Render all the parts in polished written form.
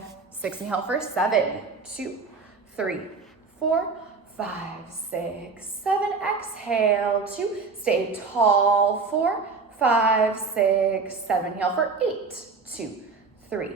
5, 6. Inhale for 7, 2, 3, 4, 5, 6, 7. Exhale, 2. Stay tall, 4, 5, 6, 7. Inhale for 8, 2, 3,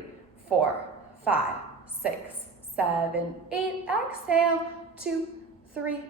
4, 5, 6, 7, 8. Exhale, 2, 3,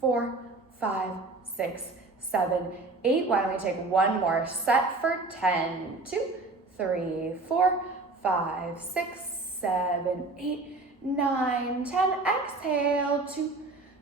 4, 5, 6, 7, 8. Why don't we take one more set for 10, 2, 3, 4, 5, 6, 7, 8, 9, 10. Exhale, 2,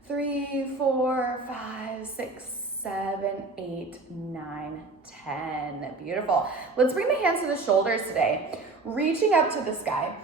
3, 4, 5, 6, 7, 8, 9, 10. Beautiful. Let's bring the hands to the shoulders today. Reaching up to the sky.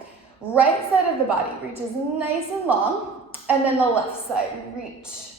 Right side of the body reaches nice and long, and then the left side reach.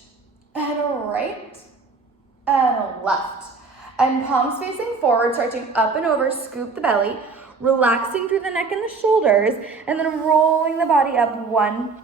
And right, and left. And palms facing forward, stretching up and over, scoop the belly, relaxing through the neck and the shoulders, and then rolling the body up one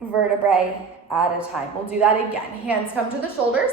vertebrae at a time. We'll do that again. Hands come to the shoulders,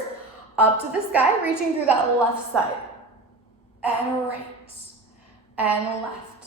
up to the sky, reaching through that left side. And right, and left,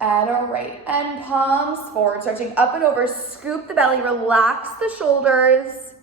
and right. And palms forward, stretching up and over, scoop the belly, relax the shoulders,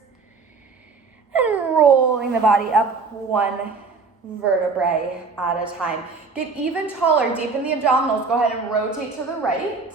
and rolling the body up one vertebrae at a time. Get even taller, deepen the abdominals. Go ahead and rotate to the right.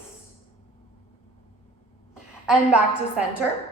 And back to center.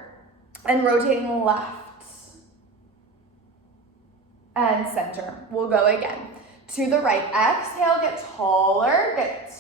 And rotating left. And center. We'll go again. To the right. Exhale, get taller. Get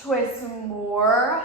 twist more.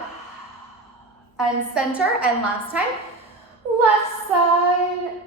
And center. And last time. Left side.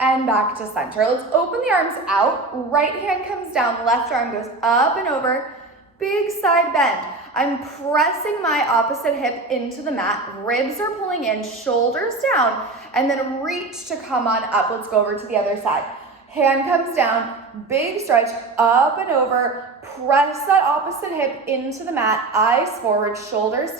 And back to center. Let's open the arms out. Right hand comes down, left arm goes up and over. Big side bend. I'm pressing my opposite hip into the mat. Ribs are pulling in, shoulders down, and then reach to come on up. Let's go over to the other side. Hand comes down, big stretch, up and over. Press that opposite hip into the mat, eyes forward, shoulders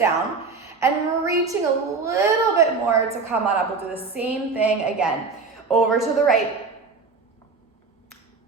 down, and reaching a little bit more to come on up. We'll do the same thing again. Over to the right.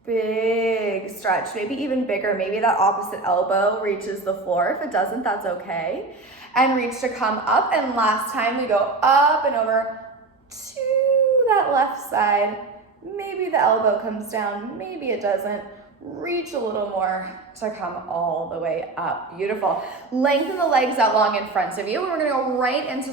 Big stretch, maybe even bigger. Maybe that opposite elbow reaches the floor. If it doesn't, that's okay. And reach to come up. And last time we go up and over to that left side. Maybe the elbow comes down, maybe it doesn't. Reach a little more to come all the way up. Beautiful. Lengthen the legs out long in front of you. And we're gonna go right into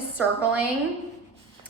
circling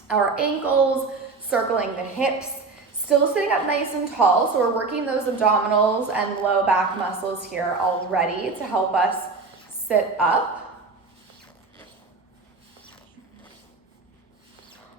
our ankles, circling the hips, still sitting up nice and tall. So we're working those abdominals and low back muscles here already to help us sit up.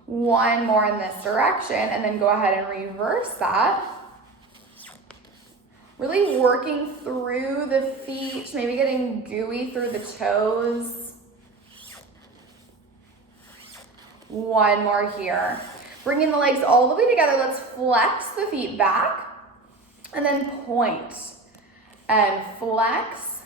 One more in this direction, and then go ahead and reverse that. Really working through the feet, maybe getting gooey through the toes. One more here. Bringing the legs all the way together, let's flex the feet back and then point and flex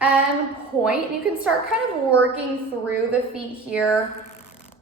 and point. And you can start kind of working through the feet here,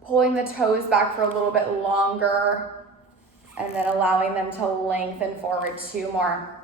pulling the toes back for a little bit longer and then allowing them to lengthen forward. Two more.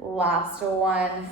Last one.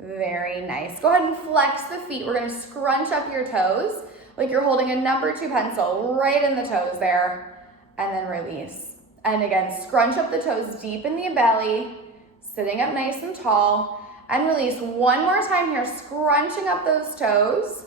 Very nice. Go ahead and flex the feet. We're going to scrunch up your toes like you're holding a number 2 pencil right in the toes there, and then release. And again, scrunch up the toes deep in the belly, sitting up nice and tall, and release. One more time here, scrunching up those toes,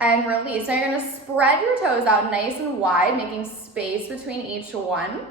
and release. Now you're gonna spread your toes out nice and wide, making space between each one.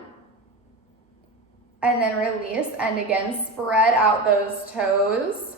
And then release, and again, spread out those toes.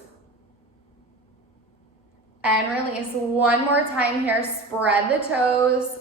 And release. One more time here, spread the toes.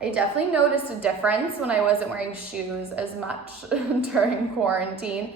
I definitely noticed a difference when I wasn't wearing shoes as much during quarantine.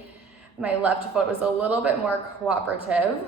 My left foot was a little bit more cooperative,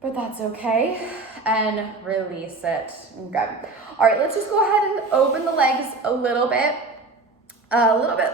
but that's okay. And release it. Good. All right, let's just go ahead and open the legs a little bit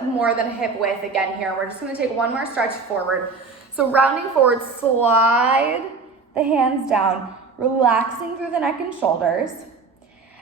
more than hip width again here. We're just gonna take one more stretch forward. So rounding forward, slide the hands down, relaxing through the neck and shoulders.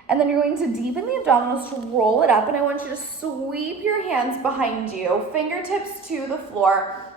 And then you're going to deepen the abdominals to roll it up, and I want you to sweep your hands behind you, fingertips to the floor,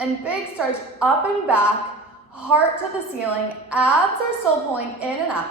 and big stretch up and back, heart to the ceiling, abs are still pulling in and up.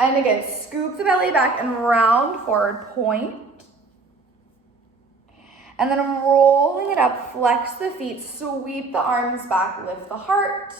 And again, scoop the belly back and round forward, point. And then I'm rolling it up, flex the feet, sweep the arms back, lift the heart.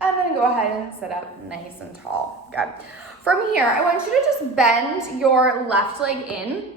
And then go ahead and sit up nice and tall. Good. From here, I want you to just bend your left leg in,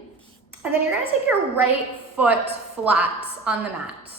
and then you're gonna take your right foot flat on the mat,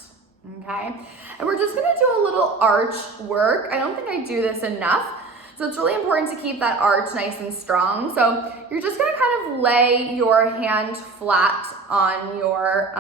okay? And we're just gonna do a little arch work. I don't think I do this enough, so it's really important to keep that arch nice and strong. So you're just gonna kind of lay your hand flat on your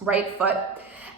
right foot.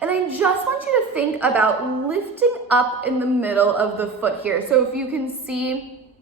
And I just want you to think about lifting up in the middle of the foot here. So if you can see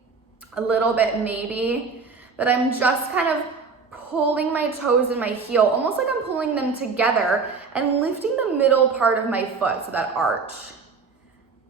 a little bit maybe that I'm just kind of pulling my toes and my heel, almost like I'm pulling them together and lifting the middle part of my foot, so that arch.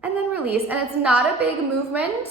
And then release, and it's not a big movement.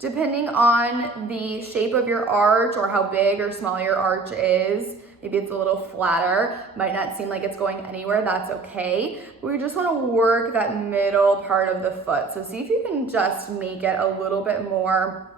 Depending on the shape of your arch or how big or small your arch is, maybe it's a little flatter, might not seem like it's going anywhere, that's okay. We just wanna work that middle part of the foot. So see if you can just make it a little bit more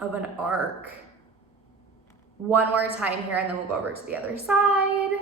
of an arc. One more time here, and then we'll go over to the other side.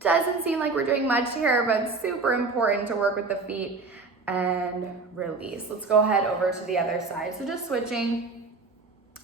Doesn't seem like we're doing much here, but super important to work with the feet. And release. Let's go ahead over to the other side. So just switching,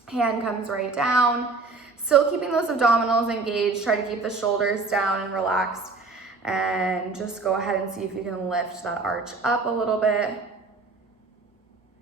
hand comes right down. Still keeping those abdominals engaged. Try to keep the shoulders down and relaxed. And just go ahead and see if you can lift that arch up a little bit.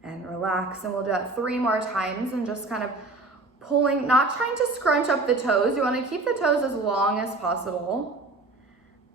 And relax. And we'll do that 3 more times, and just kind of pulling, not trying to scrunch up the toes. You want to keep the toes as long as possible.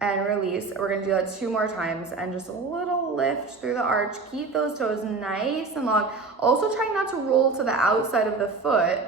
And release. We're gonna do that 2 more times, and just a little lift through the arch. Keep those toes nice and long. Also trying not to roll to the outside of the foot.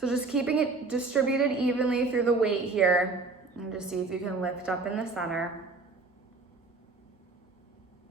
So just keeping it distributed evenly through the weight here. And just see if you can lift up in the center.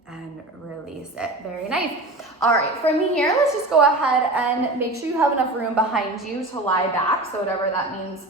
And release it. Very nice. All right, from here, let's just go ahead and make sure you have enough room behind you to lie back. So whatever that means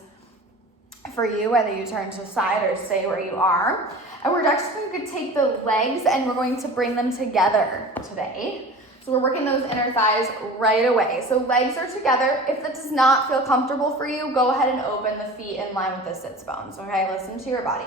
for you, whether you turn to the side or stay where you are. And we're actually going to take the legs and we're going to bring them together today. So we're working those inner thighs right away. So legs are together. If that does not feel comfortable for you, go ahead and open the feet in line with the sits bones, okay? Listen to your body.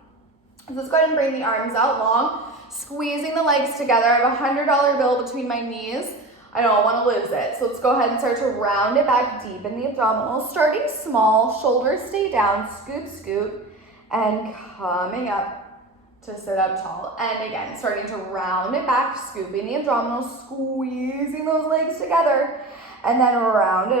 So let's go ahead and bring the arms out long, squeezing the legs together. I have a $100 bill between my knees. I don't want to lose it. So let's go ahead and start to round it back deep in the abdominals. Starting small, shoulders stay down, scoot, scoot, and coming up to sit up tall. And again, starting to round it back, scooping the abdominals, squeezing those legs together, and then round it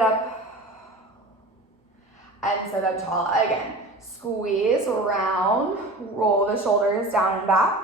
up and sit up tall. Again, squeeze, round, roll the shoulders down and back.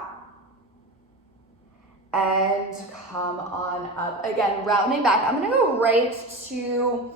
And come on up. Again, rounding back. I'm gonna go right to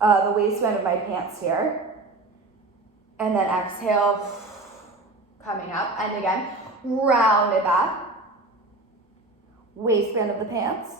the waistband of my pants here. And then exhale, coming up. And again, round it back. Waistband of the pants.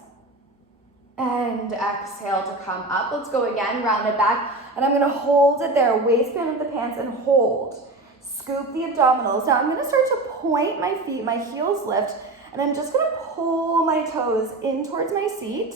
And exhale to come up. Let's go again, round it back. And I'm gonna hold it there, waistband of the pants, and hold. Scoop the abdominals. Now I'm gonna start to point my feet, my heels lift, and I'm just gonna pull my toes in towards my seat,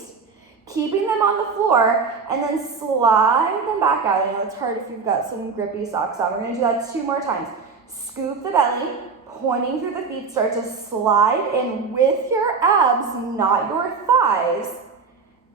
keeping them on the floor, and then slide them back out. I know it's hard if you've got some grippy socks on. We're gonna do that 2 more times. Scoop the belly, pointing through the feet, start to slide in with your abs, not your thighs,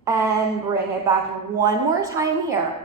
and bring it back 1 more time here.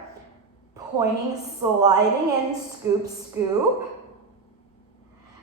Pointing, sliding in, scoop, scoop.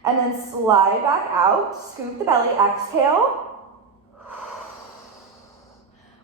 And then slide back out, scoop the belly, exhale.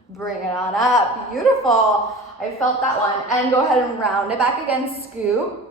Bring it on up, beautiful. I felt that one. And go ahead and round it back again, scoop.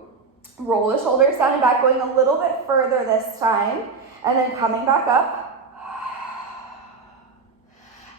Roll the shoulders down and back, going a little bit further this time. And then coming back up.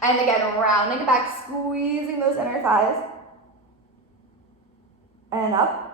And again, rounding it back, squeezing those inner thighs. And up.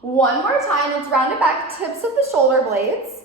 1 more time, let's round it back, tips of the shoulder blades.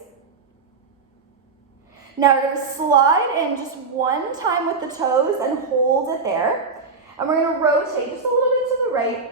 Now we're gonna slide in just one time with the toes and hold it there. And we're gonna rotate just a little bit to the right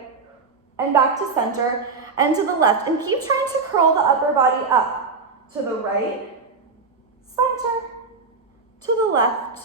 and back to center and to the left. And keep trying to curl the upper body up. To the right, center, to the left,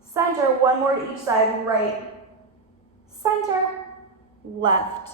center. One more to each side, right, center, left,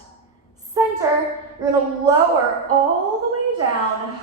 center. You're gonna lower all the way down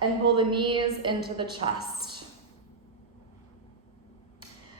and pull the knees into the chest.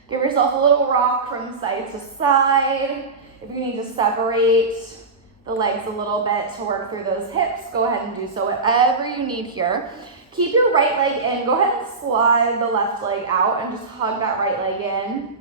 Give yourself a little rock from side to side. If you need to separate the legs a little bit to work through those hips, go ahead and do so, whatever you need here. Keep your right leg in. Go ahead and slide the left leg out and just hug that right leg in.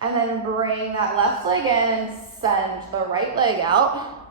And then bring that left leg in and send the right leg out.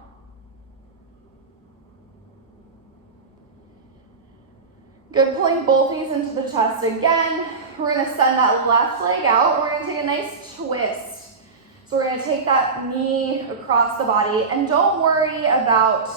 Good, pulling both knees into the chest again. We're gonna send that left leg out. We're gonna take a nice twist. So we're gonna take that knee across the body, and don't worry about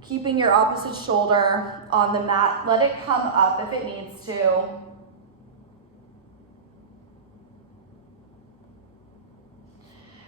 keeping your opposite shoulder on the mat. Let it come up if it needs to.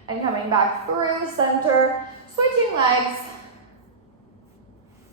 And coming back through center, switching legs,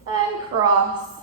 and cross.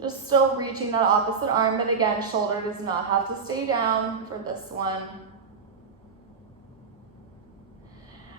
Just still reaching that opposite arm, but again, shoulder does not have to stay down for this one.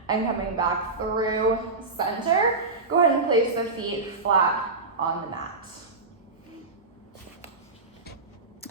And coming back through center, go ahead and place the feet flat on the mat.